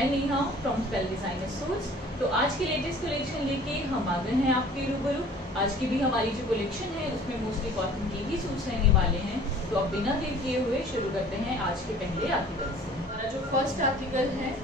मैं Neha from spell designer suits. तो आज की लेटेस्ट कलेक्शन लेके हम आ गए हैं आपके रूबरू। आज की भी हमारी जो कलेक्शन है उसमें मोस्टली कॉटन के ही सूट्स रहने वाले हैं। तो अब बिना देर किए हुए शुरू करते हैं आज के पहले आर्टिकल से। हमारा जो फर्स्ट आर्टिकल है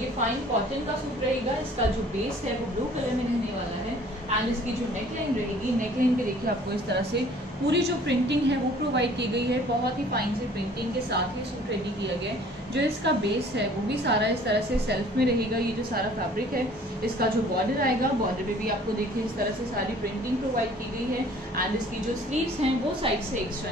ये फाइन कॉटन का सूट रहेगा। इसका जो बेस है वो ब्लू कलर में रहने वाला है एंड इसकी जो नेकलाइन रहेगी, नेकलाइन पे देखिए आपको इस तरह से पूरी जो प्रिंटिंग है वो प्रोवाइड की गई है। बहुत ही फाइन सी प्रिंटिंग के साथ ही सूट रेडी किया गया है। जो इसका बेस है वो भी सारा इस तरह से सेल्फ में रहेगा। ये जो सारा फैब्रिक है, इसका जो बॉर्डर आएगा, बॉर्डर पे भी आपको देखिए इस तरह से सारी प्रिंटिंग प्रोवाइड की गई है एंड इसकी जो स्लीव्स हैं वो साइड से एक्स्ट्रा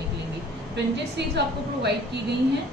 निकलेंगी। प्रिंटेड स्लीव्स आपको प्रोवाइड की गई हैं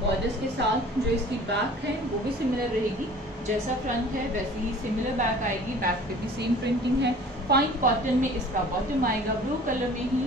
बॉर्डर्स के साथ। जो इसकी बैक है वो भी सिमिलर रहेगी, जैसा फ्रंट है वैसे ही सिमिलर बैक आएगी। बैक पे भी सेम प्रिंटिंग है। फाइन कॉटन में इसका बॉटम आएगा ब्लू कलर में ही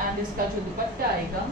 एंड इसका जो दुपट्टा आएगा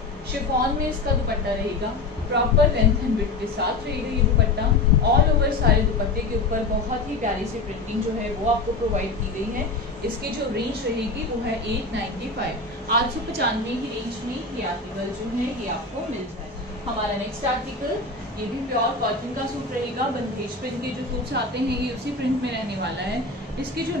शिफॉन में इसका दुपट्टा रहेगा। प्रॉपर लेंथ एंड विड्थ के साथ रहेगा ये दुपट्टा। ऑल ओवर सारे दुपट्टे के ऊपर बहुत ही प्यारी सी प्रिंटिंग जो है वो आपको प्रोवाइड की गई है। इसकी जो रेंज रहेगी वो है 895, 895 की रेंज में ये आर्टिकल जो है ये आपको मिल जाए। हमारा नेक्स्ट आर्टिकल ये भी प्योर कॉटन का सूट रहेगा। बंदेज प्रिंट के जो सूट्स आते हैं ये उसी प्रिंट में रहने वाला है। इसकी जो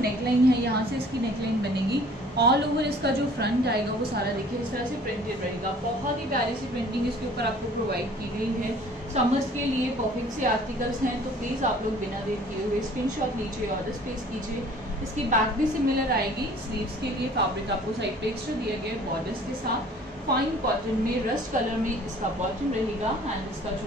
नेकलाइन है यहाँ से इसकी नेकलाइन बनेगी। ऑल ओवर इसका जो फ्रंट आएगा वो सारा देखिए इस तरह से प्रिंटेड रहेगा। बहुत ही प्यारी सी प्रिंटिंग इसके ऊपर आपको प्रोवाइड की गई है। समर्स के लिए परफेक्ट से आर्टिकल्स हैं, तो प्लीज़ आप लोग बिना देर किए हुए स्क्रीनशॉट लीजिए, ऑर्डर प्लेस कीजिए। इसकी बैक भी सिमिलर आएगी। स्लीव्स के लिए फैब्रिक आपको साइड पे एक्स्ट्रा दिया गया है बॉर्डर्स के साथ। फाइन कॉटन में रस्ट कलर में इसका बॉटम रहेगा एंड इसका जो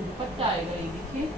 दुपट्टा आएगा ये देखिए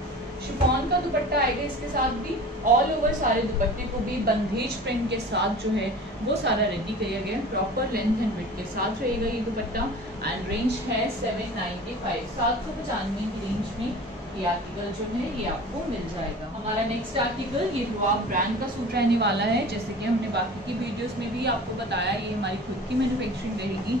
शिफॉन का दुपट्टा आएगा इसके साथ भी। ऑल ओवर सारे दुपट्टे को भी बंदेज प्रिंट के साथ जो है वो सारा रेडी किया गया है। प्रॉपर लेंथ एंड विड्थ के साथ रहेगा ये दुपट्टा एंड रेंज है 795, 795 की रेंज में ये आर्टिकल जो है ये आपको मिल जाएगा। हमारा नेक्स्ट आर्टिकल ये रुआब ब्रांड का सूट रहने वाला है। जैसे कि हमने बाकी की वीडियोस में भी आपको बताया, ये हमारी खुद की मैन्युफैक्चरिंग रहेगी।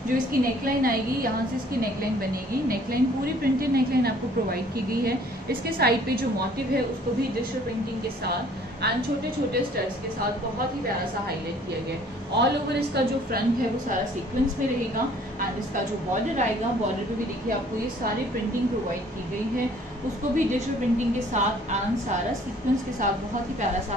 जो इसकी नेकलाइन आएगी यहाँ से इसकी नेकलाइन बनेगी। नेकलाइन पूरी प्रिंटेड नेकलाइन आपको प्रोवाइड की गई है। इसके साइड पे जो मोटिव है उसको भी डिजिटल प्रिंटिंग के साथ एंड छोटे छोटे स्टड्स के साथ बहुत ही प्यारा सा हाईलाइट किया गया है। ऑल ओवर इसका जो फ्रंट है वो सारा सीक्वेंस में रहेगा एंड इसका जो बॉर्डर आएगा, बॉर्डर पे भी देखिए आपको ये सारी प्रिंटिंग प्रोवाइड की गई है। उसको भी डिजिटल प्रिंटिंग के साथ एंड सारा सीक्वेंस के साथ बहुत ही प्यारा सा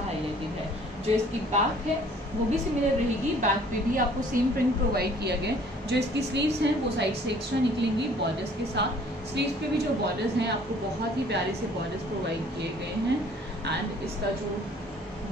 हाईलाइटेड है। जो इसकी बैक है वो भी सिमिलर रहेगी। बैक पे भी आपको सेम प्रिंट प्रोवाइड किया गया है। जो इसकी स्लीव्स हैं वो साइड से एक्स्ट्रा निकलेंगी बॉर्डर्स के साथ। स्लीव्स पे भी जो बॉर्डर्स हैं आपको बहुत ही प्यारे से बॉर्डर्स प्रोवाइड किए गए हैं एंड इसका जो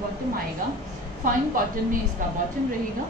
बॉटम आएगा फाइन कॉटन में इसका बॉटम रहेगा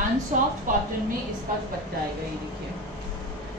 एंड सॉफ्ट कॉटन में इसका दुपट्टा आएगा। ये देखिए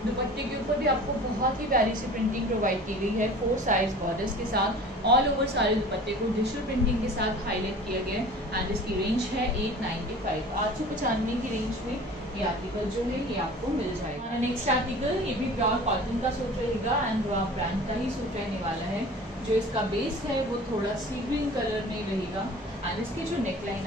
दुपट्टे के ऊपर भी आपको बहुत ही प्यारी सी प्रिंटिंग प्रोवाइड की गई है 4 साइज बॉर्डर्स के साथ। ऑल ओवर सारे दुपट्टे को डिजिटल प्रिंटिंग के साथ हाईलाइट किया गया है एंड इसकी रेंज है 895, 895 की रेंज में ये आर्टिकल जो है ये आपको मिल जाएगा। नेक्स्ट आर्टिकल ये भी प्योर कॉटन का सूट रहेगा एंड रुआब ब्रांड का ही सूट रहने वाला है। जो इसका बेस है वो थोड़ा सी ग्रीन कलर में रहेगा एंड इसकी जो नेकलाइन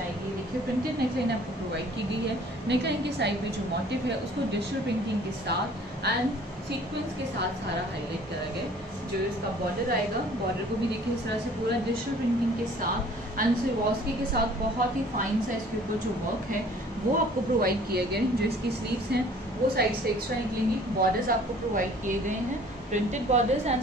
आएगी देखिए प्रिंटेड नेकलाइन आपको प्रोवाइड की गई है। नेकलाइन के साइड में जो मोटिव है उसको डिजिटल प्रिंटिंग के साथ एंड सीक्वेंस के साथ सारा हाईलाइट करा गया। जो इसका बॉर्डर आएगा, बॉर्डर को भी देखिए इस तरह से पूरा डिजिटल प्रिंटिंग के साथ एंड सिरवॉस्की के साथ बहुत ही फाइन सा इसके ऊपर जो वर्क है वो आपको प्रोवाइड किया गया है। जो इसकी स्लीव्स हैं वो साइड से एक्स्ट्रा निकलेंगी। बॉर्डर्स आपको प्रोवाइड किए गए हैं, प्रिंटेड बॉर्डर्स एंड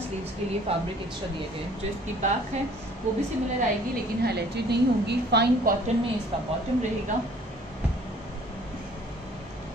स्लीव्स के लिए फैब्रिक एक्स्ट्रा दिए गए हैं। जो इसकी बैक है वो भी सिमिलर आएगी लेकिन हाईलाइटेड नहीं होगी। फाइन कॉटन में इसका बॉटम रहेगा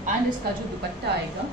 एंड इसका जो दुपट्टा आएगा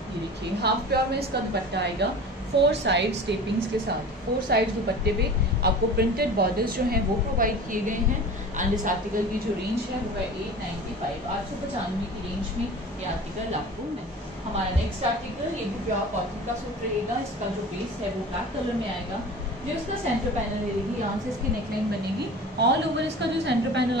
ये देखिए हाफ प्योर में इसका दुपट्टा आएगा 4 साइड स्टेपिंग्स के साथ। 4 साइड दुपट्टे पे आपको प्रिंटेड बॉर्डर्स जो हैं वो प्रोवाइड किए गए हैं एंड इस आर्टिकल की जो रेंज है वो है 895, 895 की रेंज में ये आर्टिकल आपको मिलेगा। हमारा नेक्स्ट आर्टिकल ये भी प्योर कॉटन का सूट रहेगा। इसका जो बेस है वो ब्लैक कलर में आएगा। जो इसका सेंटर पैनल रहेगी यहाँ से इसकी नेकलाइन बनेगी। ऑल ओवर इसका जो सेंटर पैनल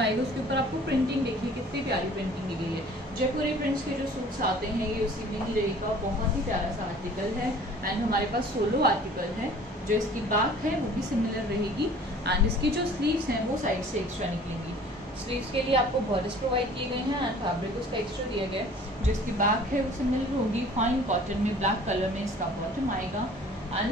आएगा उसके ऊपर आपको प्रिंटिंग देखिए कितनी प्यारी प्रिंटिंग दी गई है। जयपुरी प्रिंट्स के जो सूट्स आते हैं ये उसी में ही रहेगा। बहुत ही प्यारा सा आर्टिकल है एंड हमारे पास सोलो आर्टिकल है। जो इसकी बैक है वो भी सिमिलर रहेगी एंड इसकी जो स्लीव्स हैं वो साइड से एक्स्ट्रा निकलेंगी। स्लीव्स के लिए आपको बॉर्डर्स प्रोवाइड किए गए हैं एंड फैब्रिक उसका एक्स्ट्रा दिया गया है। जो इसकी बैक है वो सिमिलर होगी। फाइन कॉटन में ब्लैक कलर में इसका बॉटम आएगा एंड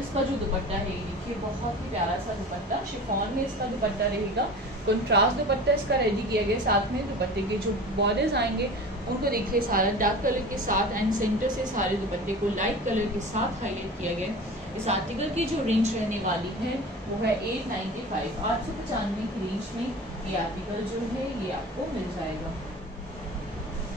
इसका जो दुपट्टा है ये देखिए बहुत ही प्यारा सा दुपट्टा शिफॉन में इसका दुपट्टा रहेगा। कंट्रास्ट दुपट्टा इसका रेडी किया गया। साथ में दुपट्टे के जो बॉर्डर्स आएंगे उनको देखिए सारा डार्क कलर के साथ एंड सेंटर से सारे दुपट्टे को लाइट कलर के साथ हाईलाइट किया गया। इस आर्टिकल की जो रेंज रहने वाली है वो है 895, 895 की रेंज में ये आर्टिकल जो है ये आपको मिल जाएगा।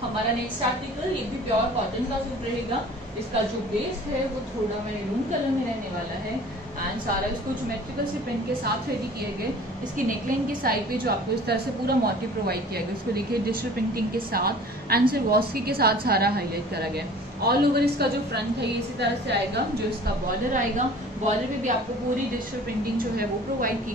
हमारा नेक्स्ट आर्टिकल ये भी प्योर कॉटन का सूट रहेगा। इसका जो बेस है वो थोड़ा मैरून कलर में रहने वाला है एंड सारा इसको ज्योमेट्रिकल से प्रिंट के साथ रेडी किया गया। इसकी नेकलाइन के साइड पे जो आपको इस तरह से पूरा मोटिव प्रोवाइड किया गया, उसको देखिए डिजिटल प्रिंटिंग के साथ एंड सिर्वॉस्की के साथ सारा हाईलाइट करा गया। ऑल ओवर इसका जो फ्रंट है ये इसी तरह से आएगा। जो इसका बॉर्डर आएगा, बॉर्डर पे भी आपको पूरी डिजिटल प्रिंटिंग जो है वो प्रोवाइड की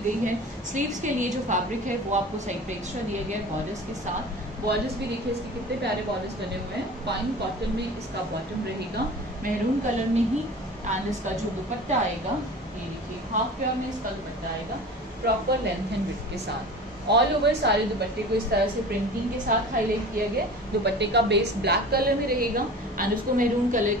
गई है। स्लीव्स के लिए जो फैब्रिक है वो आपको साइड पे एक्स्ट्रा दिया गया है बॉर्डर्स के साथ। बॉर्डर्स भी देखिए इसके कितने प्यारे बॉर्डर्स बने हुए हैं। फाइन कॉटन में इसका बॉटम रहेगा, मैरून कलर में ही एंड इसका जो दुपट्टा आएगा ये देखिए हाफ प्योर में इसका दुपट्टा आएगा प्रॉपर लेंथ एंड विड्थ के साथ। ऑल ओवर सारे दुपट्टे को इस तरह से प्रिंटिंग के साथ हाईलाइट किया गया। दुपट्टे का बेस ब्लैक कलर में रहेगा एंड उसको मैरून कलर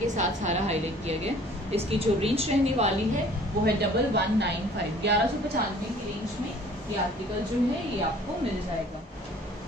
के साथ सारा हाईलाइट किया गया। इसकी जो रेंज रहने वाली है वो है 1195, 1195 की रेंज में ये आर्टिकल जो है ये आपको मिल जाएगा।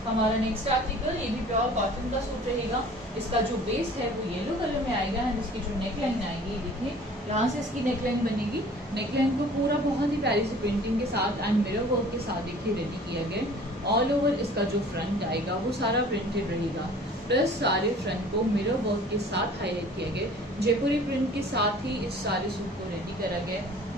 हमारा नेक्स्ट आर्टिकल ये भी प्योर कॉटन का सूट रहेगा। इसका जो बेस है वो येलो कलर में आएगा एंड इसकी जो नेकलाइन आएगी ये देखिए यहाँ से इसकी नेकलाइन बनेगी। नेकलाइन को पूरा बहुत ही प्यारी सी प्रिंटिंग के साथ एंड मिरर वर्क के साथ देखिए रेडी किया गया। ऑल ओवर इसका जो फ्रंट आएगा वो सारा प्रिंटेड रहेगा, प्लस सारे फ्रंट को मिरर वर्क के साथ हाईलाइट किया गया। जयपुरी प्रिंट के साथ ही इस सारे सूट को रेडी करा गया।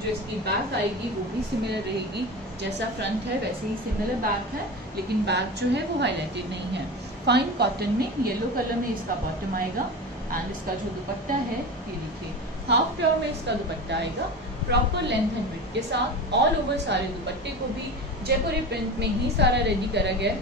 जो इसकी बैक आएगी वो भी सिमिलर रहेगी, जैसा फ्रंट है वैसे ही सिमिलर बैक है, लेकिन बैक जो है वो हाईलाइटेड नहीं है। फाइन कॉटन में येलो कलर में इसका बॉटम आएगा एंड इसका जो दुपट्टा है ये देखिए हाफ प्योर में इसका दुपट्टा आएगा प्रॉपर लेंथ एंड विड्थ के साथ। ऑल ओवर सारे दुपट्टे को भी जयपुरी प्रिंट में ही सारा रेडी करा गया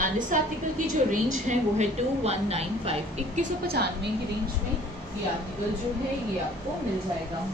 एंड इस आर्टिकल की जो रेंज है वो है 2195, 2195 की रेंज में ये आर्टिकल जो है ये आपको मिल जाएगा।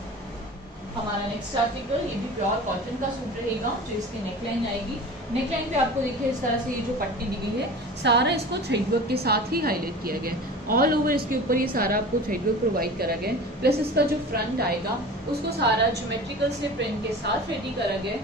हमारा नेक्स्ट आर्टिकल ये भी प्योर कॉटन का सूट रहेगा। जो इसकी नेकलाइन आएगी, नेकलाइन पे आपको देखिए इस तरह से ये जो पट्टी दी गई है सारा इसको थ्रेड वर्क के साथ ही हाईलाइट किया गया। ऑल ओवर इसके ऊपर ये सारा आपको थ्रेड वर्क प्रोवाइड करा गया, प्लस इसका जो फ्रंट आएगा उसको सारा ज्योमेट्रिकल से प्रिंट के साथ रेडी करा गया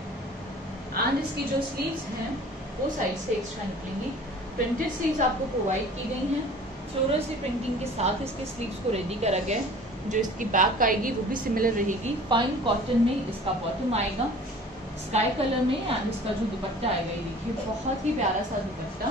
एंड इसकी जो स्लीव्स हैं वो साइड से एक्स्ट्रा निकलेंगी। प्रिंटेड स्लीव्स आपको प्रोवाइड की गई हैं, फ्लोरल से प्रिंटिंग के साथ इसके स्लीव्स को रेडी करा गया। जो इसकी बैक आएगी वो भी सिमिलर रहेगी। फाइन कॉटन में इसका बॉटम आएगा स्काई कलर में एंड इसका जो दुपट्टा आएगा ये देखिए बहुत ही प्यारा सा दुपट्टा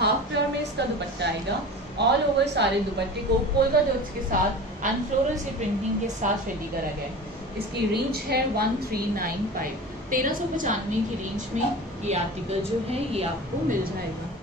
हाफ प्योर में इसका दुपट्टा आएगा। ऑल ओवर सारे दुपट्टे को पोल्का डॉट्स के साथ एंड फ्लोरल से प्रिंटिंग के साथ रेडी करा गया। इसकी रेंज है 1395, 1395 की रेंज में ये आर्टिकल जो है ये आपको मिल जाएगा।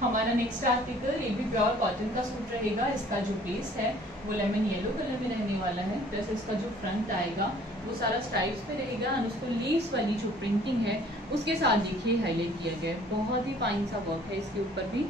हमारा नेक्स्ट आर्टिकल ये भी प्योर कॉटन का सूट रहेगा। इसका जो बेस है वो लेमन येलो कलर में रहने वाला है, प्लस इसका जो फ्रंट आएगा वो सारा स्ट्राइप्स पे रहेगा एंड उसको लीव्स वाली जो प्रिंटिंग है उसके साथ देखिए हाईलाइट किया गया है। बहुत ही फाइन सा वर्क है इसके ऊपर भी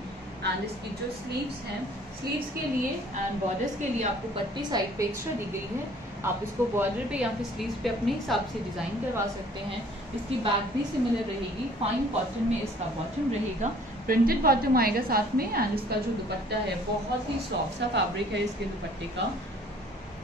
एंड इसकी जो स्लीव्स हैं, स्लीव्स के लिए एंड बॉर्डर्स के लिए आपको पट्टी साइड पे एक्स्ट्रा दी गई है। आप इसको बॉर्डर पे या फिर स्लीव्स पे अपने हिसाब से डिजाइन करवा सकते हैं। इसकी बैक भी सिमिलर रहेगी। फाइन कॉटन में इसका बॉटम रहेगा, प्रिंटेड बॉटम आएगा साथ में एंड इसका जो दुपट्टा है बहुत ही सॉफ्ट सा फैब्रिक है इसके दुपट्टे का।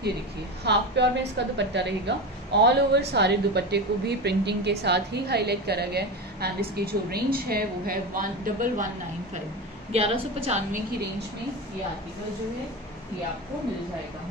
ये देखिए हाफ प्योर में इसका दुपट्टा रहेगा। ऑल ओवर सारे दुपट्टे को भी प्रिंटिंग के साथ ही हाईलाइट करा गया एंड इसकी जो रेंज है वो है 1195, 1195 की रेंज में ये आर्टिकल जो है ये आपको मिल जाएगा।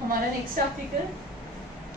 हमारा नेक्स्ट आर्टिकल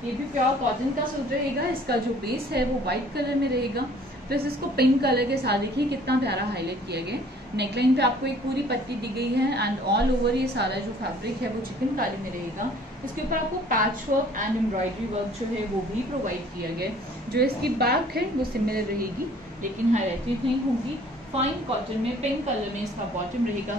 ये भी प्योर कॉटन का सूट रहेगा। इसका जो बेस है वो व्हाइट कलर में रहेगा, प्लस इसको पिंक कलर के साथ देखिए कितना प्यारा हाईलाइट किया गया। नेकलाइन पे आपको एक पूरी पट्टी दी गई है एंड ऑल ओवर ये सारा जो फैब्रिक है वो चिकनकारी में रहेगा। इसके ऊपर आपको patch work and embroidery work जो है वो भी प्रोवाइड किया गया। जो इसकी बैक है वो सिमिलर रहेगी लेकिन हाईलाइटेड नहीं होगी। फाइन कॉटन में पिंक कलर में इसका बॉटम रहेगा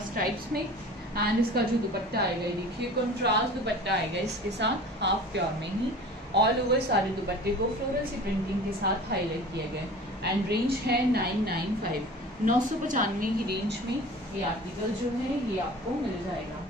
स्ट्राइप्स में एंड इसका जो दुपट्टा आएगा देखिए कंट्रास्ट दुपट्टा आएगा इसके साथ हाफ प्योर में ही। ऑल ओवर सारे दुपट्टे को फ्लोरल सी प्रिंटिंग के साथ हाईलाइट किया गया एंड रेंज है 995, 995 की रेंज में ये आर्टिकल जो है ये आपको मिल जाएगा।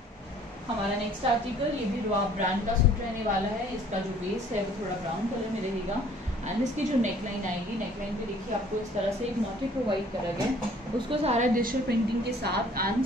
हमारा नेक्स्ट आर्टिकल ये भी रॉब ब्रांड का सूट रहने वाला है। इसका जो बेस है वो थोड़ा ब्राउन कलर में रहेगा एंड इसकी जो नेकलाइन आएगी, नेकलाइन पे देखिए आपको इस तरह से एक मोटिव प्रोवाइड करा गया, उसको सारा डिजिटल प्रिंटिंग के साथ एंड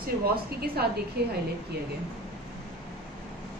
सिर्वॉस्की के साथ देखिए हाईलाइट किया गया।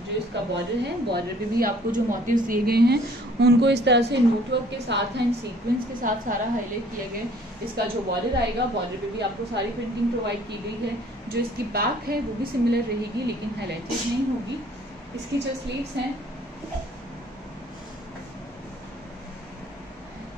जो इसका बॉर्डर है, बॉर्डर पे भी आपको जो मोटिव्स दिए गए हैं उनको इस तरह से नोटवर्क के साथ एंड सीक्वेंस के साथ सारा हाईलाइट किया गया है। इसका जो बॉर्डर आएगा, बॉर्डर पे भी आपको सारी प्रिंटिंग प्रोवाइड की गई है। जो इसकी बैक है वो भी सिमिलर रहेगी लेकिन हाईलाइटेड नहीं होगी। इसकी जो स्लीव्स हैं,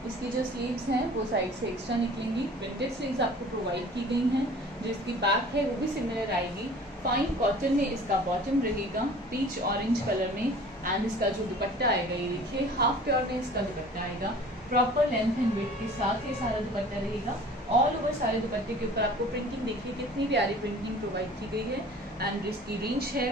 इसकी जो स्लीव्स हैं वो साइड से एक्स्ट्रा निकलेंगी। प्रिंटेड स्लीव्स आपको प्रोवाइड की गई हैं। जो इसकी बैक है वो भी सिमिलर आएगी। फाइन कॉटन में इसका बॉटम रहेगा पीच ऑरेंज कलर में एंड इसका जो दुपट्टा आएगा ये देखिए हाफ प्योर में इसका दुपट्टा आएगा। प्रॉपर लेंथ एंड विड्थ के साथ ये सारा दुपट्टा रहेगा। ऑल ओवर सारे दुपट्टे के ऊपर आपको प्रिंटिंग देखिए कितनी प्यारी प्रिंटिंग प्रोवाइड की गई है। एंड इसकी रेंज है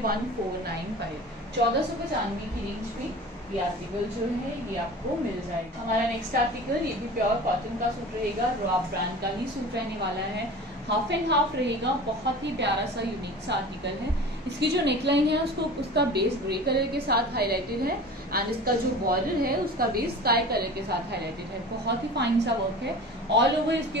1495, 1495 की रेंज में ये आर्टिकल जो है ये आपको मिल जाएगा। हमारा नेक्स्ट आर्टिकल ये भी प्योर कॉटन का सूट रहेगा। रॉब ब्रांड का ही सूट रहने वाला है। हाफ एंड हाफ रहेगा। बहुत ही प्यारा सा यूनिक सा आर्टिकल है। इसकी जो नेकलाइन है उसका बेस ग्रे कलर के साथ हाईलाइटेड है एंड इसका जो बॉर्डर है उसका बेस स्काई कलर के साथ हाईलाइटेड है। बहुत ही फाइन सा वर्क है। ऑल ओवर इसके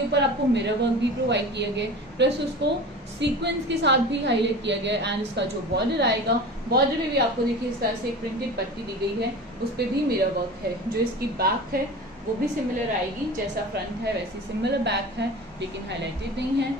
ऊपर आपको मिरर वर्क भी प्रोवाइड किया गया, प्लस उसको सीक्वेंस के साथ भी हाईलाइट किया गया। एंड इसका जो बॉर्डर आएगा, बॉर्डर में भी आपको देखिए इस तरह से एक प्रिंटेड पट्टी दी गई है, उस पर भी मिरर वर्क है। जो इसकी बैक है वो भी सिमिलर आएगी, जैसा फ्रंट है वैसी सिमिलर बैक है लेकिन हाईलाइटेड नहीं है।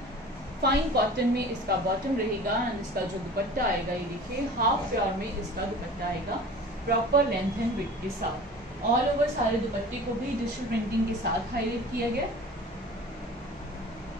फाइन कॉटन में इसका बॉटम रहेगा एंड इसका जो दुपट्टा आएगा ये देखिए हाफ प्योर में इसका दुपट्टा आएगा प्रॉपर लेंथ एंड विड्थ के साथ। ऑल ओवर सारे दुपट्टे को भी डिजिटल प्रिंटिंग के साथ हाईलाइट किया गया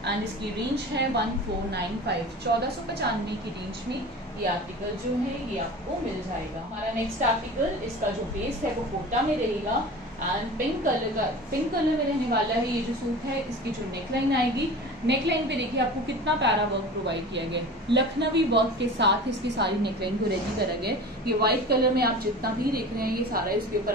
एंड इसकी रेंज है 1495, 1495 की रेंज में ये आर्टिकल जो है ये आपको मिल जाएगा। हमारा नेक्स्ट आर्टिकल, इसका जो बेस है वो कोटा में रहेगा एंड पिंक कलर में रहने वाला है। ये जो सूट है इसकी जो नेकलाइन आएगी, नेकलाइन पे देखिए आपको कितना प्यारा वर्क प्रोवाइड किया गया। लखनवी वर्क के साथ इसकी सारी नेकलाइन को रेडी करा गया। ये व्हाइट कलर में आप जितना भी देख रहे हैं ये सारा इसके ऊपर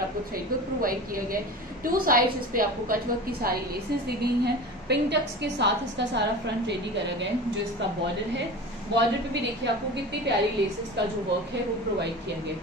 आपको थ्रेड वर्क प्रोवाइड किया गया। टू साइड्स इस पे आपको कट वर्क की सारी लेसेस दी गई हैं। पिंक टक्स के साथ इसका सारा फ्रंट रेडी करा गया है। जो इसका बॉर्डर है, बॉर्डर पे भी देखिए आपको कितनी प्यारी लेसेस का जो वर्क है वो प्रोवाइड किया गया।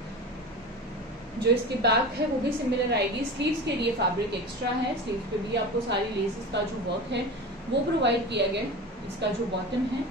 जो इसकी बैक है वो भी सिमिलर आएगी। स्लीव्स के लिए फैब्रिक एक्स्ट्रा है, स्लीव्स पे भी आपको सारी लेसेस का जो वर्क है वो प्रोवाइड किया गया। इसका जो बॉटम है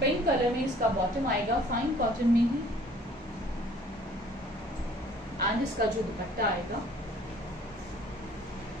पिंक कलर में इसका बॉटम आएगा, फाइन कॉटन में ही। एंड इसका जो दुपट्टा आएगा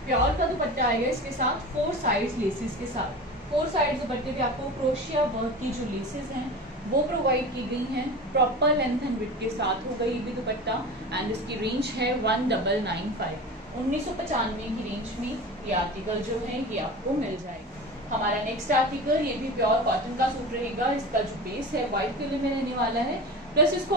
प्योर का दुपट्टा आएगा। इसके साथ 4 साइड्स लेसेस के साथ 4 साइड्स दुपट्टे पे आपको क्रोशिया वर्क की जो लेसेस हैं वो प्रोवाइड की गई हैं। प्रॉपर लेंथ एंड विड्थ के साथ होगा ये भी दुपट्टा एंड इसकी रेंज है 1995, 1995 की रेंज में ये आर्टिकल जो है ये आपको मिल जाएगा। हमारा नेक्स्ट आर्टिकल ये भी प्योर कॉटन का सूट रहेगा। इसका जो बेस है व्हाइट कलर में रहने वाला है, प्लस इसको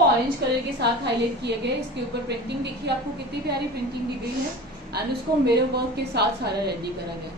ऑरेंज कलर के साथ हाईलाइट किया गया है। इसके ऊपर प्रिंटिंग देखिए आपको कितनी प्यारी प्रिंटिंग दी गई है एंड उसको मिरर वर्क के साथ सारा रेडी करा गया।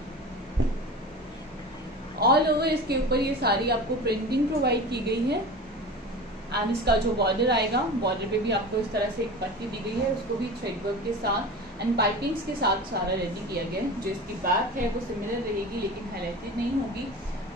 ऑल ओवर इसके ऊपर ये सारी आपको प्रिंटिंग प्रोवाइड की गई है एंड इसका जो बॉर्डर आएगा, बॉर्डर पे भी आपको इस तरह से एक पट्टी दी गई है, उसको भी थ्रेड वर्क के साथ एंड पाइपिंग्स के साथ सारा रेडी किया गया है। जो इसकी बैक है वो सिमिलर रहेगी लेकिन हाईलाइटेड नहीं होगी।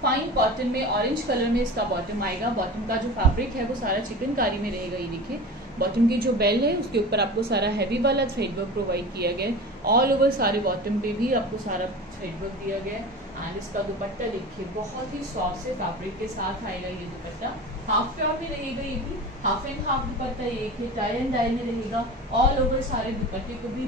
फाइन कॉटन में ऑरेंज कलर में इसका बॉटम आएगा। बॉटम का जो फैब्रिक है वो सारा चिकनकारी में रहेगा। ये देखिए बॉटम की जो बेल है उसके ऊपर आपको सारा हैवी वाला थ्रेड वर्क प्रोवाइड किया गया है। ऑल ओवर सारे बॉटम पे भी आपको सारा थ्रेड वर्क दिया गया है एंड इसका दुपट्टा देखिए बहुत ही सॉफ्ट से फैब्रिक के साथ आएगा। ये दुपट्टा हाफ प्योर में रहेगा, ये भी हाफ एंड हाफ दुपट्टा ये टाई एंड डाई में रहेगा। ऑल ओवर सारे दुपट्टे को भी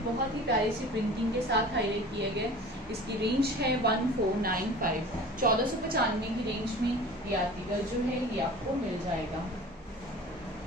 बहुत ही प्यारी सी प्रिंटिंग के साथ हाईलाइट किया गया। इसकी रेंज है 1495, 1495 की रेंज में ये आर्टिकल जो है ये आपको मिल जाएगा।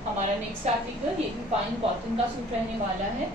हमारा नेक्स्ट आर्टिकल ये भी फाइन कॉटन का सूट रहने वाला है।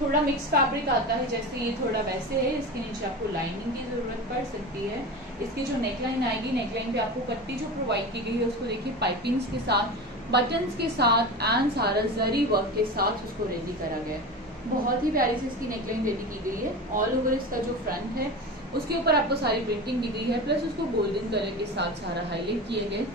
थोड़ा मिक्स फैब्रिक आता है, जैसे ये थोड़ा वैसे है। इसके नीचे आपको लाइनिंग की जरूरत पड़ सकती है। इसकी जो नेकलाइन आएगी, नेकलाइन पे आपको पट्टी जो प्रोवाइड की गई है उसको देखिए पाइपिंग्स के साथ, बटन्स के साथ एंड सारा जरी वर्क के साथ उसको रेडी करा गया है। बहुत ही प्यारी से इसकी नेकलाइन रेडी की गई है। ऑल ओवर इसका जो फ्रंट है उसके ऊपर आपको सारी प्रिंटिंग दी गई है, प्लस उसको गोल्डन कलर के साथ सारा हाईलाइट किए गए।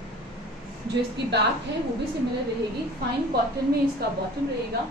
जो इसकी बैक है वो भी सिमिलर रहेगी। फाइन कॉटन में इसका बॉटम रहेगा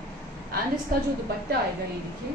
एंड इसका जो दुपट्टा आएगा ये देखिए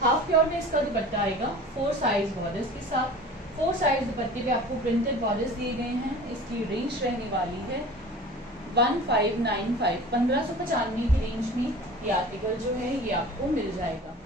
हाफ प्योर में इसका दुपट्टा आएगा। 4 साइज बॉर्डर्स के साथ 4 साइज दुपट्टे पे आपको प्रिंटेड बॉर्डर्स दिए गए हैं। इसकी रेंज रहने वाली है 1595, 1595 की रेंज में ये आर्टिकल जो है ये आपको मिल जाएगा।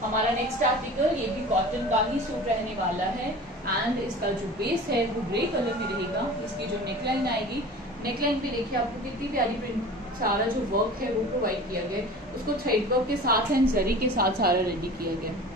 हमारा नेक्स्ट आर्टिकल ये भी कॉटन का ही सूट रहने वाला है एंड इसका जो बेस है वो ग्रे कलर में रहेगा। इसकी जो नेकलाइन आएगी, नेकलाइन पे देखिए आपको कितनी प्यारी प्रिंट, सारा जो वर्क है वो प्रोवाइड किया गया है, उसको थ्रेड वर्क के साथ एंड जरी के साथ सारा रेडी किया गया है।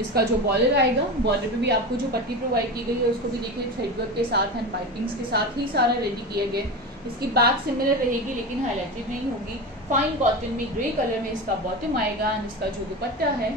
इसका जो बॉर्डर आएगा, बॉर्डर पे भी आपको जो पट्टी प्रोवाइड की गई है उसको भी देखिए थ्रेड वर्क के साथ एंड पाइपिंग्स के साथ ही सारा रेडी किया गया है। इसकी बैक सिमिलर रहेगी लेकिन हाईलाइटेड नहीं होगी। फाइन कॉटन में ग्रे कलर में इसका बॉटम आएगा एंड इसका जो दुपट्टा है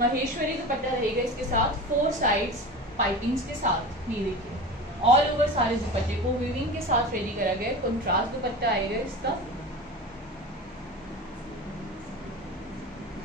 महेश्वरी दुपट्टा रहेगा इसके साथ 4 साइड्स पाइपिंग्स के साथ। ये देखिए ऑल ओवर सारे दुपट्टे को वीविंग के साथ रेडी करा गया है। कंट्रास्ट दुपट्टा आएगा इसका।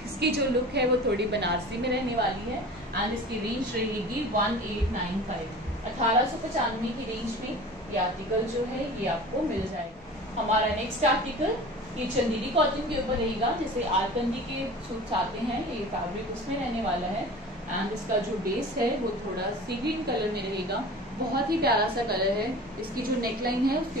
इसकी जो लुक है वो थोड़ी बनारसी में रहने वाली है एंड इसकी रेंज रहेगी 1895। 1895 की रेंज में ये आर्टिकल जो है ये आपको मिल जाएगा। हमारा नेक्स्ट आर्टिकल ये चंदेरी कॉटन के ऊपर रहेगा, जैसे आरकंदी के सूट्स आते हैं ये फैब्रिक उसमें रहने वाला है एंड इसका जो बेस है वो थोड़ा सी ग्रीन कलर में रहेगा। बहुत ही प्यारा सा कलर है। इसकी जो नेकलाइन है उसके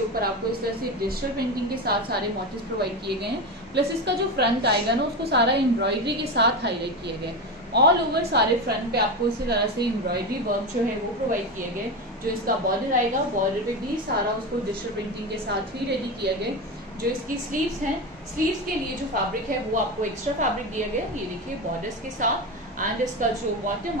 ऊपर आपको इस तरह से डिजिटल प्रिंटिंग के साथ सारे मोटिव्स प्रोवाइड किए गए हैं, प्लस इसका जो फ्रंट आएगा ना उसको सारा एम्ब्रॉयडरी के साथ हाईलाइट किया गया है। ऑल ओवर सारे फ्रंट पे आपको इसी तरह से एम्ब्रॉयडरी वर्क जो है वो प्रोवाइड किए गए। जो इसका बॉर्डर आएगा, बॉर्डर पे भी सारा उसको डिजिटल प्रिंटिंग के साथ ही रेडी किया गया। जो इसकी स्लीव्स हैं, स्लीव्स के लिए जो फैब्रिक है वो आपको एक्स्ट्रा फैब्रिक दिया गया, ये देखिए बॉर्डर्स के साथ। एंड इसका जो बॉटम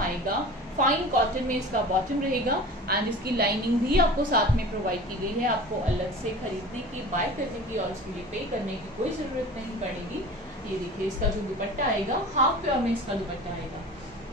आएगा फाइन कॉटन में इसका बॉटम रहेगा एंड इसकी लाइनिंग भी आपको साथ में प्रोवाइड की गई है। आपको अलग से खरीदने की, बाय करने की और इसके लिए पे करने की कोई जरूरत नहीं पड़ेगी। ये देखिए इसका जो दुपट्टा आएगा हाफ प्योर में इसका दुपट्टा आएगा।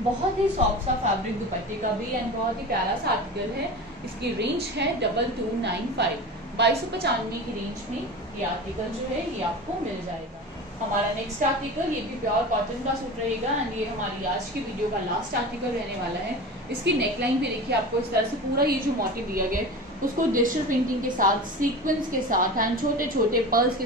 बहुत ही सॉफ्ट सा फैब्रिक दुपट्टे का भी एंड बहुत ही प्यारा सा आर्टिकल है। इसकी रेंज है 2295। 2295 की रेंज में ये आर्टिकल जो है ये आपको मिल जाएगा। हमारा नेक्स्ट आर्टिकल ये भी प्योर कॉटन का सूट रहेगा एंड ये हमारी आज की वीडियो का लास्ट आर्टिकल रहने वाला है। इसकी नेकलाइन पे देखिए आपको इस तरह से पूरा ये जो मोटिव दिया गया है उसको डिजिटल प्रिंटिंग के साथ, सीक्वेंस के साथ एंड छोटे छोटे पर्ल्स के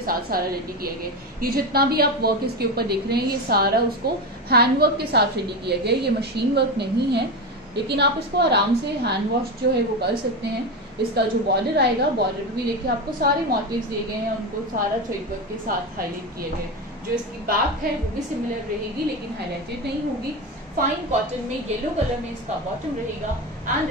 साथ सारा रेडी किया गया। ये जितना भी आप वर्क इसके ऊपर देख रहे हैं ये सारा उसको हैंड वर्क के साथ रेडी किया गया। ये मशीन वर्क नहीं है लेकिन आप इसको आराम से हैंड वॉश जो है वो कर सकते हैं। इसका जो बॉर्डर आएगा, बॉर्डर पे भी देखिए आपको सारे मोटिव्स दिए गए हैं, उनको सारा थ्रेड वर्क के साथ हाईलाइट किए गए। जो इसकी बैक है वो भी सिमिलर रहेगी लेकिन हाईलाइटेड नहीं होगी। फाइन कॉटन में येलो कलर में इसका बॉटम रहेगा एंड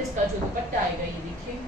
इसका जो दुपट्टा आएगा ये देखिए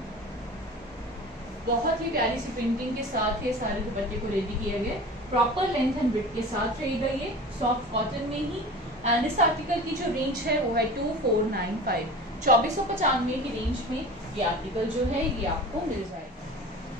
बहुत ही प्यारी सी प्रिंटिंग के साथ ये सारे दुपट्टे को रेडी किया गया। प्रॉपर लेंथ एंड विड्थ के साथ रहेगा ये सॉफ्ट कॉटन में ही। एंड इस आर्टिकल की जो रेंज है वो है 2495। 2495 की रेंज में ये आर्टिकल जो है ये आपको मिल जाएगा।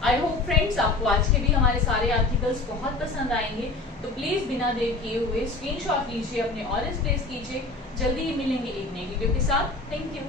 आई होप फ्रेंड्स आपको आज के भी हमारे सारे आर्टिकल्स बहुत पसंद आएंगे, तो प्लीज बिना देर किए हुए स्क्रीनशॉट लीजिए, अपने ऑर्डर्स प्लेस कीजिए। जल्दी ही मिलेंगे एक नई वीडियो के साथ। Thank you.